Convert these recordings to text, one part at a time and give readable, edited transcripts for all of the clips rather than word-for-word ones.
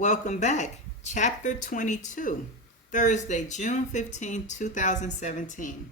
Welcome back. Chapter 22, Thursday, June 15, 2017.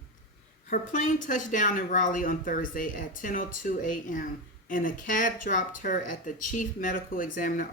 Her plane touched down in Raleigh on Thursday at 10:02 a.m. and a cab dropped her at the chief medical examiner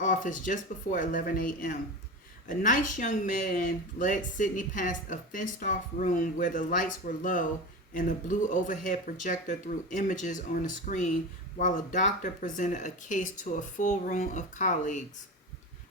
office just before 11 a.m. A nice young man led Sydney past a fenced-off room where the lights were low and a blue overhead projector threw images on a screen while a doctor presented a case to a full room of colleagues.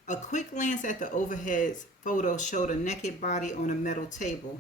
A quick glance at the overhead photo showed a naked body on a metal table.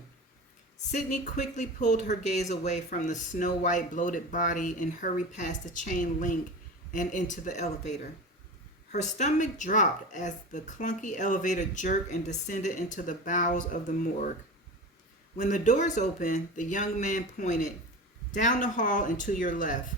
Sydney quickly pulled her gaze away from the snow-white bloated body and hurried past the chain link and into the elevator. Her stomach dropped as the clunky elevator jerked and descended into the bowels of the morgue. When the doors opened, the young man pointed, "Down the hall and to your left."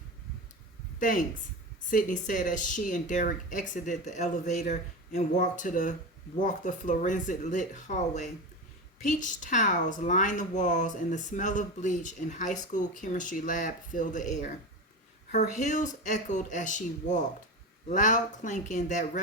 "Thanks," Sydney said as she and Derek exited the elevator and walked the fluorescent lit hallway. Peach towels lined the walls and the smell of bleach and high school chemistry lab filled the air. Her heels echoed as she walked, loud clanking that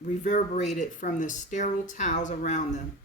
reverberated from the sterile towels around them.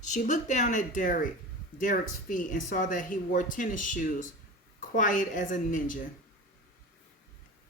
She looked down at Derek's feet and saw that he wore tennis shoes, quiet as a ninja.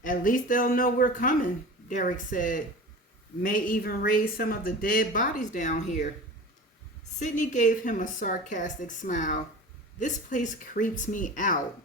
"At least they'll know we're coming," Derek said. "May even raise some of the dead bodies down here." Sydney gave him a sarcastic smile. "This place creeps me out."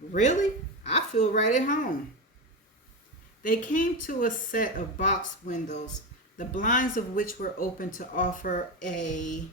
"Really? I feel right at home." They came to a set of box windows, the blinds of which were open to offer a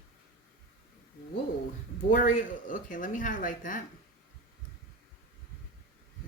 boreal. Okay, let me highlight that.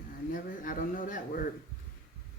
I don't know that word.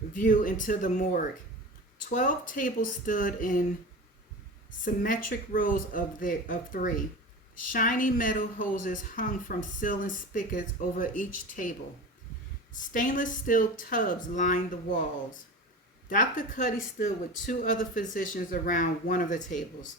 View into the morgue. 12 tables stood in symmetric rows of three. Shiny metal hoses hung from ceiling spigots over each table. Stainless steel tubs lined the walls. Dr. Cuddy stood with two other physicians around one of the tables.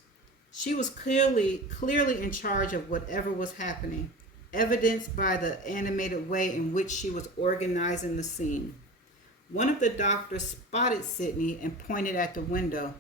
She was clearly in charge of whatever was happening, evidenced by the animated way in which she was organizing the scene. One of the doctors spotted Sydney and pointed at the window.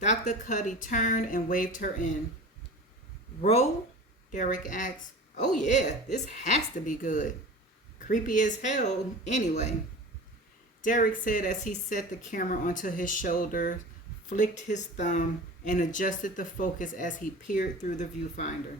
Dr. Cuddy turned and waved her in. "Roll?" Derek asked. "Oh yeah, this has to be good." "Creepy as hell, anyway," Derek said as he set the camera onto his shoulder, flicked his thumb, and adjusted the focus as he peered through the viewfinder.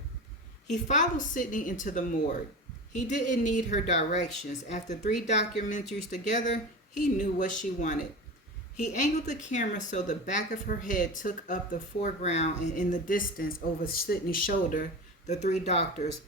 He followed Sydney into the morgue. He didn't need her directions. After 3 documentaries together, he knew what she wanted. He angled the camera so the back of her head took up the foreground, and in the distance over Sydney's shoulder, the 3 doctors,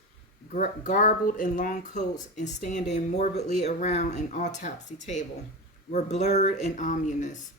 garbled in long coats and standing morbidly around an autopsy table, were blurred and ominous.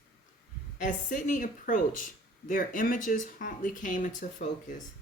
As Sydney approached, their images hauntingly came into focus.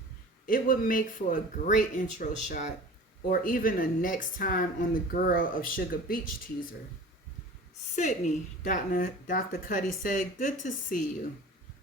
It would make for a great intro shot, or even a next time on the Girl of Sugar Beach teaser. "Sydney," Dr. Cuddy said, "good to see you."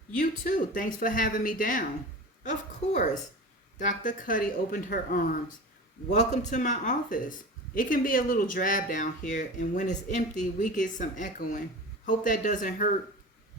"You too. Thanks for having me down." "Of course." Dr. Cuddy opened her arms. "Welcome to my office. It can be a little drab down here, and when it's empty, we get some echoing. Hope that doesn't hurt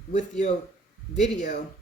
with your video."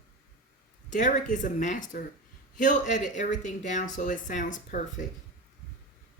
Derek is a master. He'll edit everything down so it sounds perfect.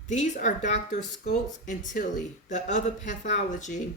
"These are Dr. Schultz and Tilly, the other pathology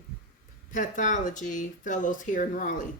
fellows here in Raleigh."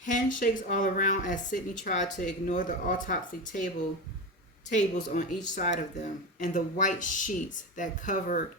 Handshakes all around as Sydney tried to ignore the autopsy tables on each side of them and the white sheets that covered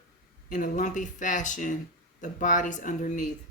in a lumpy fashion the bodies underneath.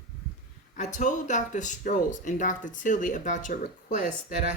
"I told Dr. Schultz and Dr. Tilly about your request that I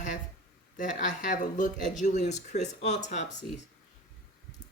have a look at Julian's Chris autopsies.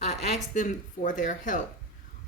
I asked them for their help.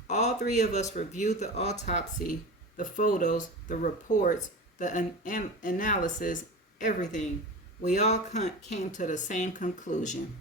All 3 of us reviewed the autopsy, the photos, the reports, the analysis, everything. We all came to the same conclusion,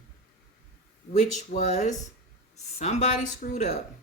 which was somebody screwed up."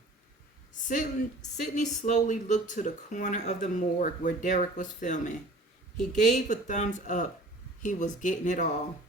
Sydney slowly looked to the corner of the morgue where Derek was filming. He gave a thumbs up. He was getting it all.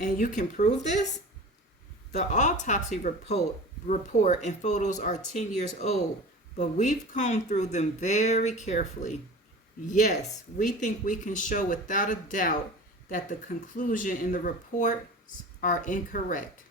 "And you can prove this?" "The autopsy report and photos are 10 years old, but we've combed through them very carefully. Yes, we think we can show without a doubt that the conclusion in the reports are incorrect.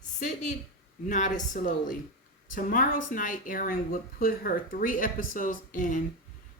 Sydney nodded slowly. Tomorrow's night airing would put her 3 episodes in.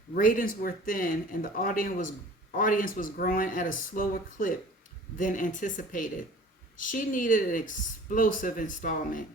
Ratings were thin, and the audience was growing at a slower clip than anticipated. She needed an explosive installment.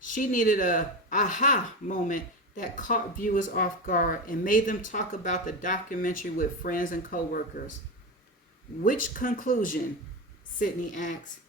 She needed a aha moment that caught viewers off guard and made them talk about the documentary with friends and coworkers. Which conclusion? Sydney asked.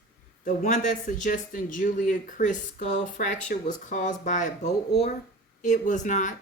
The one that suggested Julia Chris' skull fracture was caused by a boat oar? It was not.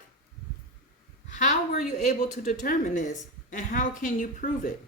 How were you able to determine this? And how can you prove it?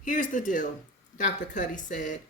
Here's the deal, Dr. Cuddy said.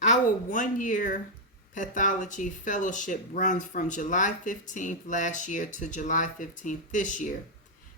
Our 1 year pathology fellowship runs from July 15th last year to July 15th this year.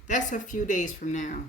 That's a few days from now.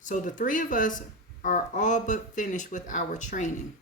So the 3 of us are all but finished with our training.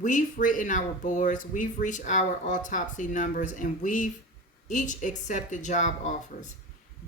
We've written our boards, we've reached our autopsy numbers, and we've each accepted job offers.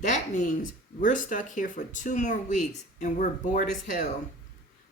That means we're stuck here for 2 more weeks and we're bored as hell.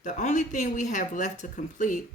The only thing we have left to complete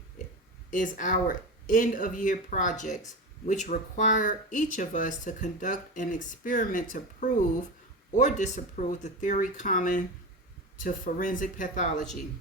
is our end of year projects, which require each of us to conduct an experiment to prove or disapprove the theory common to forensic pathology.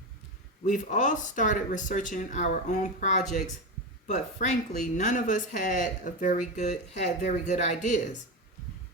We've all started researching our own projects, but frankly, none of us had very good ideas.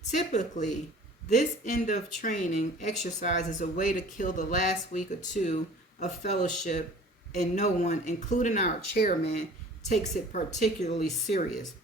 Typically, this end of training exercise is a way to kill the last week or 2 of fellowship, and no one, including our chairman, takes it particularly serious.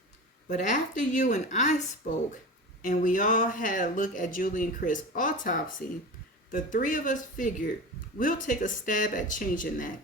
But after you and I spoke, and we all had a look at Julie and Chris' autopsy, the 3 of us figured we'll take a stab at changing that.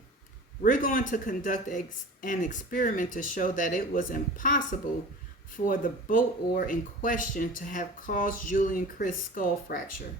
We're going to conduct an experiment to show that it was impossible for the boat oar in question to have caused Julie and Chris' skull fracture.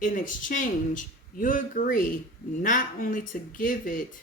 In exchange, you agree not only to give it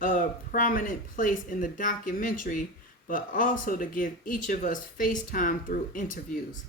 a prominent place in the documentary, but also to give each of us FaceTime through interviews.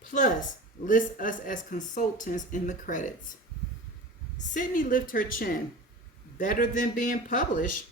Plus, list us as consultants in the credits. Sydney lifted her chin. Better than being published.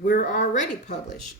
We're already published.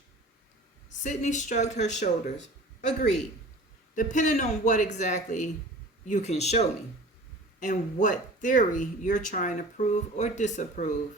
Sydney shrugged her shoulders. Agreed. Depending on what exactly you can show me and what theory you're trying to prove or disprove.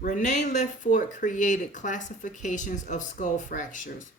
Renee Lefort created classifications of skull fractures.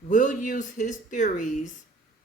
We'll use his theories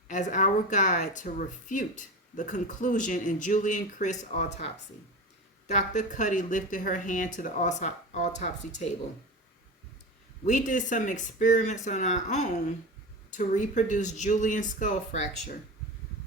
as our guide to refute the conclusion in Julie and Chris' autopsy. Dr. Cuddy lifted her hand to the autopsy table. We did some experiments on our own to reproduce Julian's skull fracture.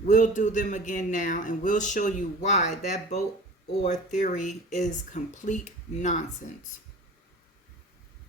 We'll do them again now, and we'll show you why that boat oar theory is complete nonsense.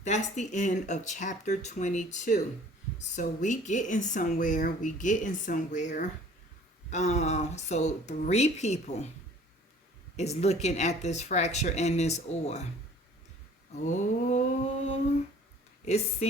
That's the end of chapter 22. So we getting somewhere. So 3 people is looking at this fracture and this oar. Oh, it's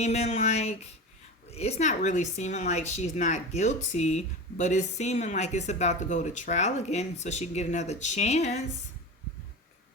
not really seeming like she's not guilty, but it's seeming like it's about to go to trial again so she can get another chance.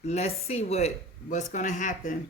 Let's see what's going to happen.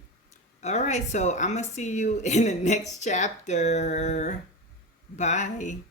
All right, so I'm going to see you in the next chapter. Bye.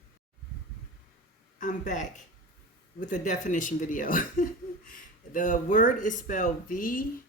I'm back with a definition video. The word is spelled Voyeuristic.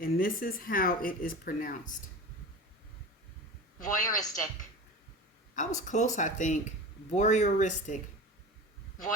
And this is how it is pronounced. Voyeuristic. I was close, I think. Voyeuristic. It's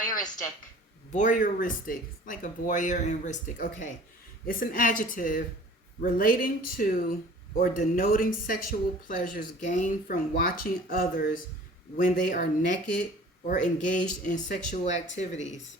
like a voyeur and ristic. Okay. It's an adjective relating to or denoting sexual pleasures gained from watching others when they are naked or engaged in sexual activities.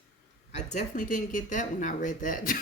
I definitely didn't get that when I read that.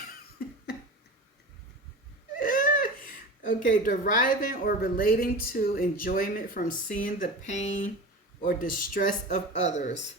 Okay, deriving or relating to enjoyment from seeing the pain or distress of others.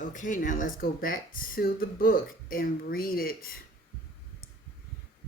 Okay, now let's go back to the book and read it.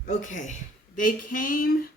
Okay, they came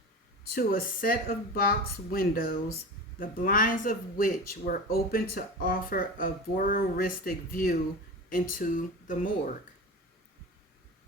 to a set of box windows. the blinds of which were open to offer a voyeuristic view into the morgue.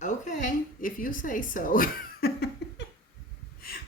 Okay, if you say so.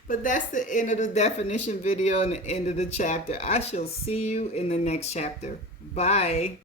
But that's the end of the definition video and the end of the chapter. I shall see you in the next chapter. Bye.